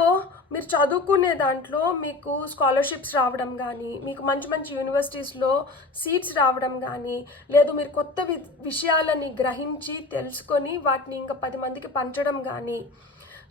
మీరు చదువుకునే దాంట్లో మీకు స్కాలర్షిప్స్ రావడం కానీ, మీకు మంచి మంచి యూనివర్సిటీస్లో సీట్స్ రావడం కానీ, లేదు మీరు కొత్త విషయాలని గ్రహించి తెలుసుకొని వాటిని ఇంకా 10 మందికి పంచడం కానీ,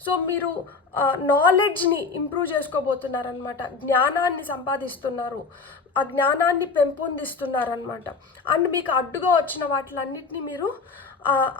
సో మీరు నాలెడ్జ్ని ఇంప్రూవ్ చేసుకోబోతున్నారనమాట. జ్ఞానాన్ని సంపాదిస్తున్నారు, ఆ జ్ఞానాన్ని పెంపొందిస్తున్నారనమాట. అండ్ మీకు అడ్డుగా వచ్చిన వాటిలన్నిటిని మీరు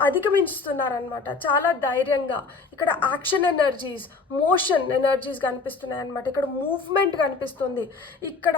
అధిగమించుతున్నారనమాట చాలా ధైర్యంగా. ఇక్కడ యాక్షన్ ఎనర్జీస్, మోషన్ ఎనర్జీస్ కనిపిస్తున్నాయి అనమాట. ఇక్కడ మూవ్మెంట్ కనిపిస్తుంది. ఇక్కడ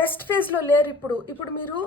రెస్ట్ ఫేజ్లో లేరు. ఇప్పుడు మీరు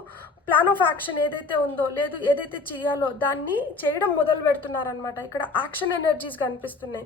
ప్లాన్ ఆఫ్ యాక్షన్ ఏదైతే ఉందో, లేదు ఏదైతే చేయాలో దాన్ని చేయడం మొదలు పెడుతున్నారనమాట. ఇక్కడ యాక్షన్ ఎనర్జీస్ కనిపిస్తున్నాయి.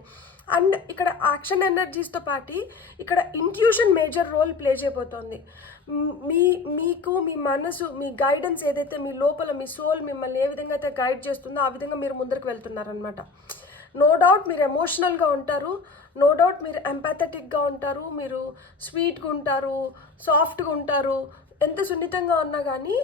అండ్ ఇక్కడ యాక్షన్ ఎనర్జీస్తో పాటు ఇక్కడ ఇంట్యూషన్ మేజర్ రోల్ ప్లే చేయబోతోంది. మీకు మీ మనసు, మీ గైడెన్స్ ఏదైతే మీ లోపల మీ సోల్ మిమ్మల్ని ఏ విధంగా అయితే గైడ్ చేస్తుందో ఆ విధంగా మీరు ముందరికి వెళ్తున్నారనమాట. నో డౌట్ మీరు ఎమోషనల్గా ఉంటారు, నో డౌట్ మీరు ఎంపాథెటిక్గా ఉంటారు, మీరు స్వీట్గా ఉంటారు, సాఫ్ట్గా ఉంటారు. ఎంత సున్నితంగా ఉన్నా కానీ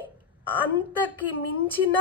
అంతకి మించిన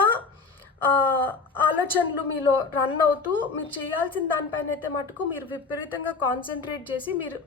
ఆలోచనలు మీలో రన్ అవుతూ మీరు చేయాల్సిన దానిపైన అయితే మటుకు మీరు విపరీతంగా కాన్సన్ట్రేట్ చేసి మీరు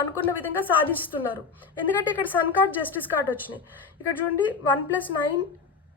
అనుకున్న విధంగా సాధిస్తున్నారు. ఎందుకంటే ఇక్కడ సన్ కార్డ్, జస్టిస్ కార్డ్ వచ్చినాయి. ఇక్కడ చూడండి 1 + 9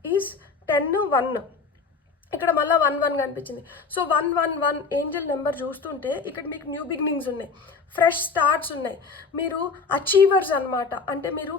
= 10, 1. ఇక్కడ మళ్ళీ 1 కనిపించింది. సో 1 ఏంజల్ నెంబర్ చూస్తుంటే ఇక్కడ మీకు న్యూ బిగినింగ్స్ ఉన్నాయి, ఫ్రెష్ స్టార్ట్స్ ఉన్నాయి. మీరు అచీవర్స్ అనమాట. అంటే మీరు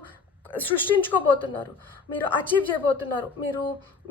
సృష్టించుకోబోతున్నారు, మీరు అచీవ్ చేయబోతున్నారు. మీరు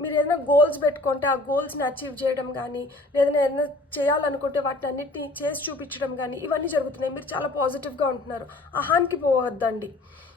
ఏదైనా గోల్స్ పెట్టుకుంటే ఆ గోల్స్ని అచీవ్ చేయడం కానీ, లేదైనా ఏదైనా చేయాలనుకుంటే వాటిని అన్నిటినీ చేసి చూపించడం కానీ ఇవన్నీ జరుగుతున్నాయి. మీరు చాలా పాజిటివ్గా ఉంటున్నారు. అహానికి పోవద్దండి.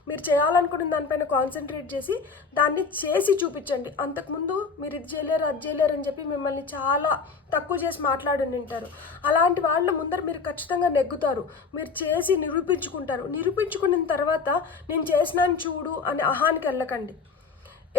మీరు చేయాలనుకున్న దానిపైన కాన్సన్ట్రేట్ చేసి దాన్ని చేసి చూపించండి. అంతకుముందు మీరు ఇది చేయలేరు, అది చేయలేరు అని చెప్పి మిమ్మల్ని చాలా తక్కువ చేసి మాట్లాడుంటారు. అలాంటి వాళ్ళ ముందర మీరు ఖచ్చితంగా నెగ్గుతారు. మీరు చేసి నిరూపించుకున్న తర్వాత నేను చేసినాను చూడు అని అహానికి వెళ్ళకండి.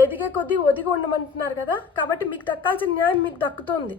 ఎదిగే కొద్దీ ఒదిగి ఉండమంటున్నారు కదా, కాబట్టి మీకు దక్కాల్సిన న్యాయం మీకు దక్కుతుంది.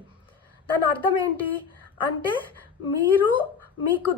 దాని అర్థం ఏంటి అంటే మీకు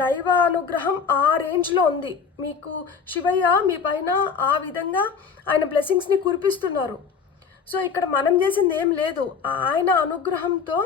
దైవ అనుగ్రహం ఆ రేంజ్లో ఉంది. మీకు శివయ్య మీ పైన ఆ విధంగా ఆయన బ్లెస్సింగ్స్ని కురిపిస్తున్నారు. సో ఇక్కడ మనం చేసింది ఏం లేదు. ఆయన అనుగ్రహంతో,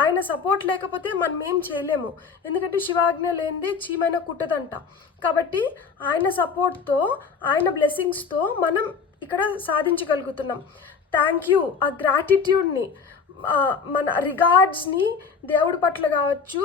ఆయన సపోర్ట్ లేకపోతే మనం ఏం చేయలేము. ఎందుకంటే శివాజ్ఞ లేనిది చీమైన కుట్టదంట. కాబట్టి ఆయన సపోర్ట్తో, ఆయన బ్లెస్సింగ్స్తో మనం ఇక్కడ సాధించగలుగుతున్నాం. Thank you. ఆ గ్రాటిట్యూడ్ని, మన రిగార్డ్స్ని దేవుడి పట్ల కావచ్చు,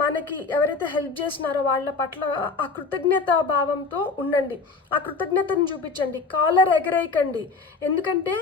మనకి ఎవరైతే హెల్ప్ చేస్తున్నారో వాళ్ళ పట్ల ఆ కృతజ్ఞత భావంతో ఉండండి. ఆ కృతజ్ఞతను చూపించండి. కాలర్ ఎగరేయకండి. ఎందుకంటే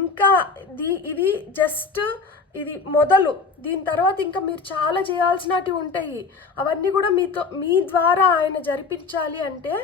ఇంకా ఇది జస్ట్ ఇది మొదలు. దీని తర్వాత ఇంకా మీరు చాలా చేయాల్సినవి ఉంటాయి. అవన్నీ కూడా మీ ద్వారా ఆయన జరిపించాలి అంటే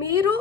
మీరు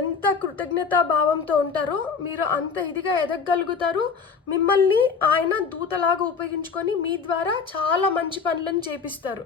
ఎంత కృతజ్ఞతా భావంతో ఉంటారో మీరు అంత ఇదిగా ఎదగగలుగుతారు. మిమ్మల్ని ఆయన దూతలాగా ఉపయోగించుకొని మీ ద్వారా చాలా మంచి పనులను చేపిస్తారు.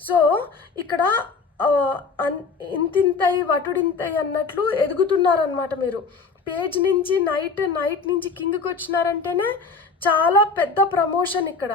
సో ఇక్కడ ఇంతింతై వటుడింతై అన్నట్లు ఎదుగుతున్నారనమాట. మీరు పేజ్ నుంచి నైట్ నుంచి కింగ్కి వచ్చినారంటేనే చాలా పెద్ద ప్రమోషన్ ఇక్కడ.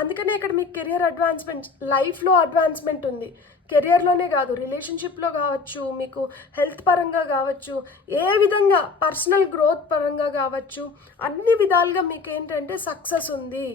అందుకనే ఇక్కడ మీకు కెరియర్ అడ్వాన్స్మెంట్, లైఫ్లో అడ్వాన్స్మెంట్ ఉంది. కెరియర్లోనే కాదు, రిలేషన్షిప్లో కావచ్చు, మీకు హెల్త్ పరంగా కావచ్చు, ఏ విధంగా పర్సనల్ గ్రోత్ పరంగా కావచ్చు, అన్ని విధాలుగా మీకు ఏంటంటే సక్సెస్ ఉంది.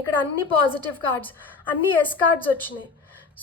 ఇక్కడ అన్ని పాజిటివ్ కార్డ్స్, అన్ని ఎస్ కార్డ్స్ వచ్చినాయి.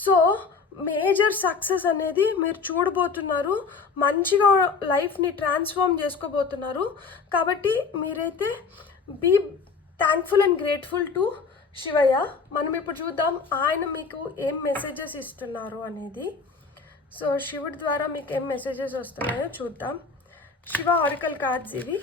సో మేజర్ సక్సెస్ అనేది మీరు చూడబోతున్నారు. మంచిగా లైఫ్ని ట్రాన్స్ఫార్మ్ చేసుకోబోతున్నారు. కాబట్టి మీరైతే be thankful and grateful to Shivayya. మనం ఇప్పుడు చూద్దాం ఆయన మీకు ఏం మెసేజెస్ ఇస్తున్నారు అనేది. సో శివుడి ద్వారా మీకు ఏం మెసేజెస్ వస్తున్నాయో చూద్దాం. శివ ఆరికల్ కార్డ్స్ ఇవి.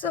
So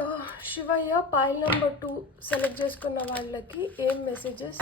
Shivayya pile number 2 select చేసుకున్న వాళ్ళకి ఏం మెసేజెస్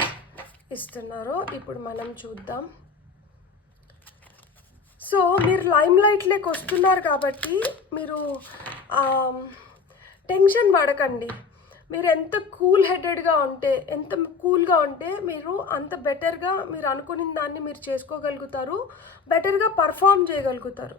ఇస్తున్నారో ఇప్పుడు మనం చూద్దాం. సో మీరు లైమ్ లైట్లోకి వస్తున్నారు కాబట్టి మీరు టెన్షన్ పడకండి. మీరు ఎంత కూల్ హెడెడ్గా ఉంటే, ఎంత కూల్గా ఉంటే మీరు అంత బెటర్గా మీరు అనుకున్న దాన్ని మీరు చేసుకోగలుగుతారు, బెటర్గా పర్ఫామ్ చేయగలుగుతారు.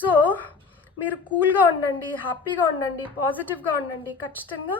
సో మీరు కూల్గా ఉండండి, హ్యాపీగా ఉండండి, పాజిటివ్గా ఉండండి. ఖచ్చితంగా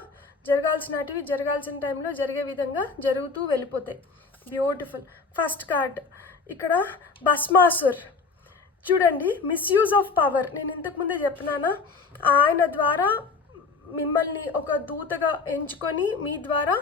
జరగాల్సినటివి జరగాల్సిన టైంలో జరిగే విధంగా జరుగుతూ వెళ్ళిపోతాయి. బ్యూటిఫుల్. ఫస్ట్ కార్డ్ ఇక్కడ భస్మాసుర్. చూడండి, మిస్యూజ్ ఆఫ్ పవర్. నేను ఇంతకుముందే చెప్పినానా, ఆయన ద్వారా మిమ్మల్ని ఒక దూతగా ఎంచుకొని మీ ద్వారా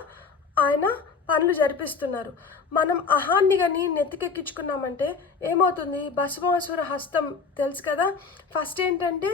ఆయన పనులు జరిపిస్తున్నారు. మనం అహాన్ని కానీ నెత్తికెక్కించుకున్నామంటే ఏమవుతుంది? భస్మాసుర హస్తం తెలుసు కదా. ఫస్ట్ ఏంటంటే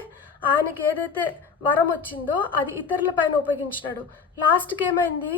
ఆయనకి ఏదైతే వరం వచ్చిందో అది ఇతరుల పైన ఉపయోగించినాడు. లాస్ట్కి ఏమైంది?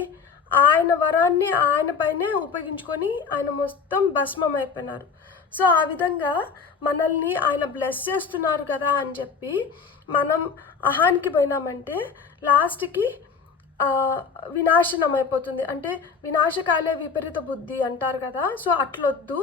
ఆయన వరాన్ని ఆయన పైనే ఉపయోగించుకొని ఆయన మొత్తం భస్మం అయిపోయినారు. సో ఆ విధంగా మనల్ని ఆయన బ్లెస్ చేస్తున్నారు కదా అని చెప్పి మనం అహానికి పోయినామంటే లాస్ట్కి వినాశనం అయిపోతుంది. అంటే వినాశకాలే విపరీత బుద్ధి అంటారు కదా. సో అట్లొద్దు.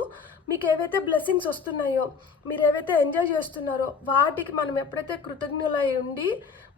మీకు ఏవైతే బ్లెస్సింగ్స్ వస్తున్నాయో, మీరు ఏవైతే ఎంజాయ్ చేస్తున్నారో వాటికి మనం ఎప్పుడైతే కృతజ్ఞులై ఉండి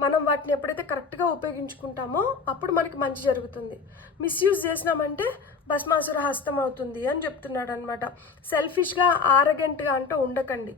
మనం వాటిని ఎప్పుడైతే కరెక్ట్గా ఉపయోగించుకుంటామో అప్పుడు మనకి మంచి జరుగుతుంది. మిస్యూజ్ చేసినామంటే భస్మాసుర హస్తం అవుతుంది అని చెప్తున్నాడు అనమాట. సెల్ఫిష్గా ఆరగెంట్గా అంటూ ఉండకండి.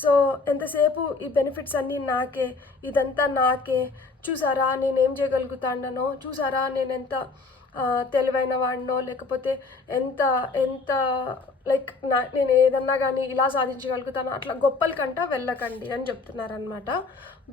సో ఎంతసేపు ఈ బెనిఫిట్స్ అన్నీ నాకే, ఇదంతా నాకే, చూసారా నేనేం చేయగలుగుతానో, చూసారా నేను ఎంత తెలివైన వాడినో, లేకపోతే ఎంత ఎంత లైక్ నేను ఏదన్నా కానీ ఇలా సాధించగలుగుతానో, అట్లా గొప్పలకంట వెళ్ళకండి అని చెప్తున్నారనమాట.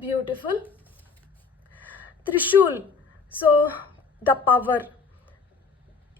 Beautiful. Trishul. So the power.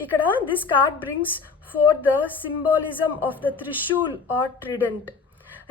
ఇక్కడ this card brings forth the symbolism of the Trishul or trident,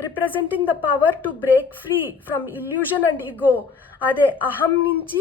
representing the power to break free from illusion and ego. అదే అహం నుంచి,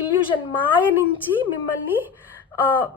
ఇల్యూజన్ మాయ నుంచి మిమ్మల్ని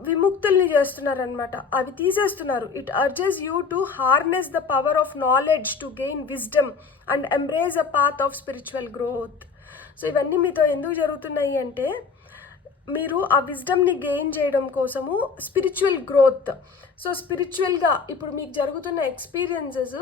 విముక్తుల్ని చేస్తున్నారనమాట. అవి తీసేస్తున్నారు. It urges you to harness the power of knowledge to gain wisdom and embrace a path of spiritual growth. So ఇవన్నీ మీతో ఎందుకు జరుగుతున్నాయి అంటే మీరు ఆ విజ్డమ్ని గెయిన్ చేయడం కోసము, స్పిరిచువల్ గ్రోత్. సో స్పిరిచువల్గా ఇప్పుడు మీకు జరుగుతున్న ఎక్స్పీరియన్సెస్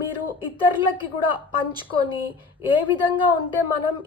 మీరు ఇతరులకి కూడా పంచుకొని ఏ విధంగా ఉంటే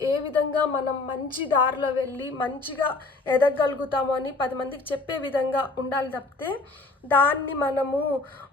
ఏ విధంగా మనం మంచి దారిలో వెళ్ళి మంచిగా ఎదగలుగుతామో అని 10 మందికి చెప్పే విధంగా ఉండాలి తప్పితే దాన్ని మనము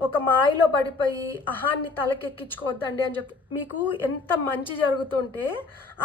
ఒక మాయలో పడిపోయి అహాన్ని తలకెక్కించుకోవద్దండి అని చెప్పి మీకు ఎంత మంచి జరుగుతుంటే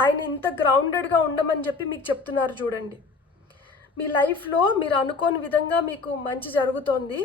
ఆయన ఇంత గ్రౌండెడ్గా ఉండమని చెప్పి మీకు చెప్తున్నారు. చూడండి, మీ లైఫ్లో మీరు అనుకోని విధంగా మీకు మంచి జరుగుతోంది.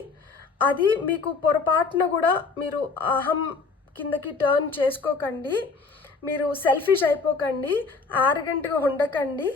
అది మీకు పొరపాటున కూడా మీరు అహం కిందకి టర్న్ చేసుకోకండి, మీరు సెల్ఫిష్ అయిపోకండి, ఆరగెంట్గా ఉండకండి.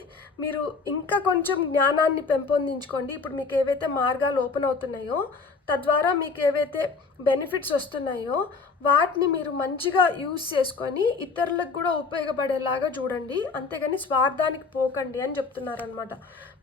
మీరు ఇంకా కొంచెం జ్ఞానాన్ని పెంపొందించుకోండి. ఇప్పుడు మీకు ఏవైతే మార్గాలు ఓపెన్ అవుతున్నాయో, తద్వారా మీకు ఏవైతే బెనిఫిట్స్ వస్తున్నాయో వాటిని మీరు మంచిగా యూస్ చేసుకొని ఇతరులకు కూడా ఉపయోగపడేలాగా చూడండి, అంతేగాని స్వార్థానికి పోకండి అని చెప్తున్నారనమాట.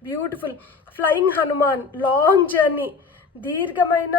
Beautiful. Flying Hanuman. Long journey, దీర్ఘమైన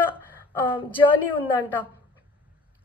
జర్నీ ఉందంట.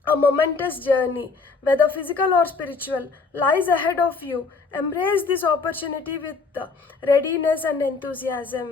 A momentous journey, whether physical or spiritual, lies ahead of you. Embrace this opportunity with readiness and enthusiasm.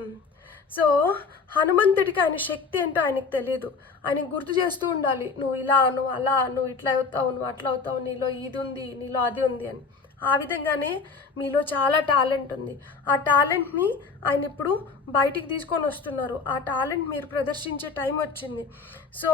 So హనుమంతుడికి ఆయన శక్తి ఏంటో ఆయనకు తెలియదు. ఆయనకు గుర్తు చేస్తూ ఉండాలి, నువ్వు ఇలా, నువ్వు అలా, నువ్వు ఇట్లా అవుతావు, నువ్వు అట్లా అవుతావు, నీలో ఇది ఉంది, నీలో అది ఉంది అని. ఆ విధంగానే మీలో చాలా టాలెంట్ ఉంది. ఆ టాలెంట్ని ఆయన ఇప్పుడు బయటికి తీసుకొని వస్తున్నారు. ఆ టాలెంట్ మీరు ప్రదర్శించే టైం వచ్చింది. సో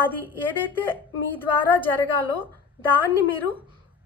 అది ఏదైతే మీ ద్వారా జరగాలో దాన్ని మీరు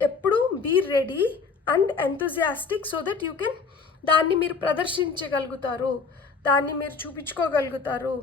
ఎప్పుడు be ready and enthusiastic so that you can దాన్ని మీరు ప్రదర్శించగలుగుతారు, దాన్ని మీరు చూపించుకోగలుగుతారు.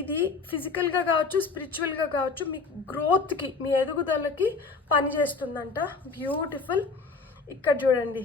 ఇది ఫిజికల్గా కావచ్చు, స్పిరిచువల్గా కావచ్చు, మీ గ్రోత్కి, మీ ఎదుగుదలకి పనిచేస్తుందంట. బ్యూటిఫుల్. ఇక్కడ చూడండి,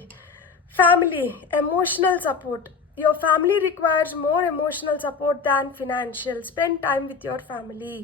family, emotional support. Your family requires more emotional support than financial. Spend time with your family.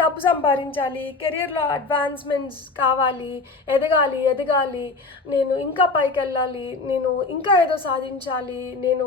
డబ్బు సంపాదించాలి, కెరియర్లో అడ్వాన్స్మెంట్స్ కావాలి, ఎదగాలి, నేను ఇంకా పైకి వెళ్ళాలి, నేను ఇంకా ఏదో సాధించాలి, నేను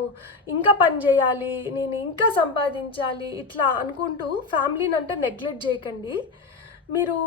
ఇంకా పని చేయాలి, నేను ఇంకా సంపాదించాలి, ఇట్లా అనుకుంటూ ఫ్యామిలీని అంటే నెగ్లెక్ట్ చేయకండి. మీరు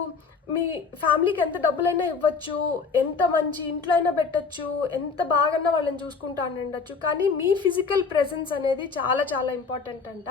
మీ ఫ్యామిలీకి ఎంత డబ్బులైనా ఇవ్వచ్చు, ఎంత మంచి ఇంట్లో అయినా పెట్టచ్చు, ఎంత బాగన్నా వాళ్ళని చూసుకుంటా ఉండొచ్చు, కానీ మీ ఫిజికల్ ప్రెజెన్స్ అనేది చాలా చాలా ఇంపార్టెంట్ అంట.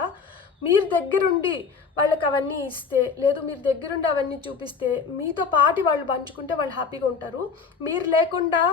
మీరు దగ్గరుండి వాళ్ళకి అవన్నీ ఇస్తే, లేదు మీరు దగ్గరుండి అవన్నీ చూపిస్తే, మీతో పాటు వాళ్ళు పంచుకుంటే వాళ్ళు హ్యాపీగా ఉంటారు. మీరు లేకుండా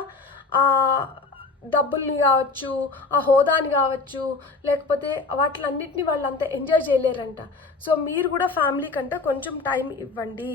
డబ్బుల్ని కావచ్చు, ఆ హోదాని కావచ్చు, లేకపోతే వాటిలన్నిటిని వాళ్ళు అంత ఎంజాయ్ చేయలేరంట. సో మీరు కూడా ఫ్యామిలీ కంటే కొంచెం టైం ఇవ్వండి,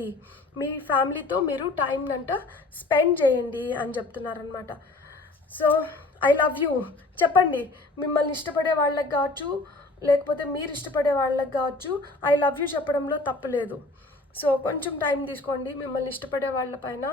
మీ ఫ్యామిలీతో మీరు టైంనంట స్పెండ్ చేయండి అని చెప్తున్నారనమాట. సో ఐ లవ్ యూ చెప్పండి, మిమ్మల్ని ఇష్టపడే వాళ్ళకి కావచ్చు, లేకపోతే మీరు ఇష్టపడే వాళ్ళకి కావచ్చు, ఐ లవ్ యూ చెప్పడంలో తప్పులేదు. సో కొంచెం టైం తీసుకోండి, మిమ్మల్ని ఇష్టపడే వాళ్ళపైన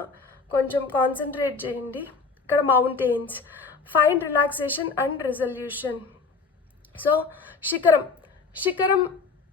కొంచెం కాన్సన్ట్రేట్ చేయండి. ఇక్కడ mountains, find relaxation and resolution. So శిఖరం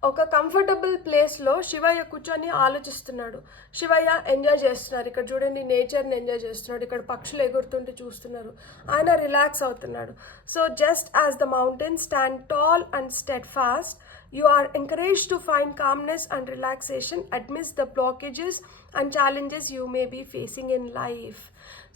ఒక కంఫర్టబుల్ ప్లేస్లో శివయ్య కూర్చొని ఆలోచిస్తున్నాడు. శివయ్య ఎంజాయ్ చేస్తున్నారు. ఇక్కడ చూడండి, నేచర్ని ఎంజాయ్ చేస్తున్నాడు. ఇక్కడ పక్షులు ఎగురుతుంటే చూస్తున్నారు. ఆయన రిలాక్స్ అవుతున్నాడు. So just as the mountain stand tall and steadfast, you are encouraged to find calmness and relaxation amidst the blockages and challenges you may be facing in life.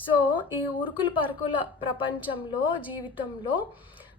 So ఈ ఉరుకుల పరుకుల ప్రపంచంలో, జీవితంలో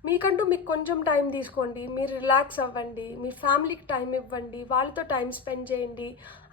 మీకంటూ మీకు కొంచెం time తీసుకోండి, మీరు relax అవ్వండి, మీ ఫ్యామిలీకి టైం ఇవ్వండి, వాళ్ళతో టైం స్పెండ్ చేయండి.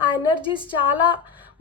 ఆ ఎనర్జీస్ చాలా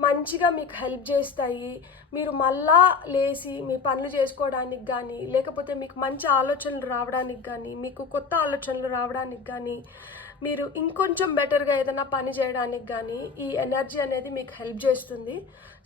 మంచిగా మీకు హెల్ప్ చేస్తాయి. మీరు మళ్ళా లేచి మీ పనులు చేసుకోవడానికి కానీ, లేకపోతే మీకు మంచి ఆలోచనలు రావడానికి కానీ, మీకు కొత్త ఆలోచనలు రావడానికి కానీ, మీరు ఇంకొంచెం బెటర్గా ఏదైనా పని చేయడానికి కానీ ఈ ఎనర్జీ అనేది మీకు హెల్ప్ చేస్తుంది.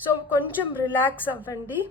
సో కొంచెం రిలాక్స్ అవ్వండి.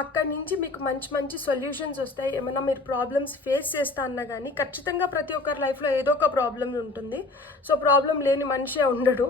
అక్కడి నుంచి మీకు మంచి మంచి సొల్యూషన్స్ వస్తాయి. ఏమైనా మీరు ప్రాబ్లమ్స్ ఫేస్ చేస్తా అన్నా కానీ, ఖచ్చితంగా ప్రతి ఒక్కరి లైఫ్లో ఏదో ఒక ప్రాబ్లం ఉంటుంది. సో ప్రాబ్లం లేని మనిషే ఉండడు.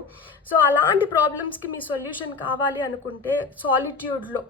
సో అలాంటి ప్రాబ్లమ్స్కి మీ సొల్యూషన్ కావాలి అనుకుంటే సాలిట్యూడ్లో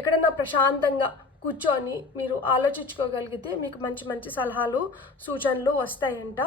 ఎక్కడైనా ప్రశాంతంగా కూర్చొని మీరు ఆలోచించుకోగలిగితే మీకు మంచి మంచి సలహాలు, సూచనలు వస్తాయంట.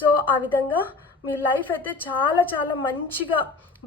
సో ఆ విధంగా మీ లైఫ్ అయితే చాలా చాలా మంచిగా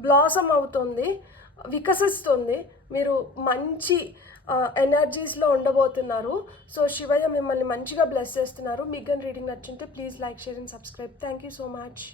బ్లాసమ్ అవుతుంది, వికసిస్తుంది. మీరు మంచి ఎనర్జీస్లో ఉండబోతున్నారు. సో శివయ్య మిమ్మల్ని మంచిగా బ్లెస్ చేస్తున్నారు. మీకు కానీ రీడింగ్ నచ్చుంటే please like, share and subscribe. Thank you so much.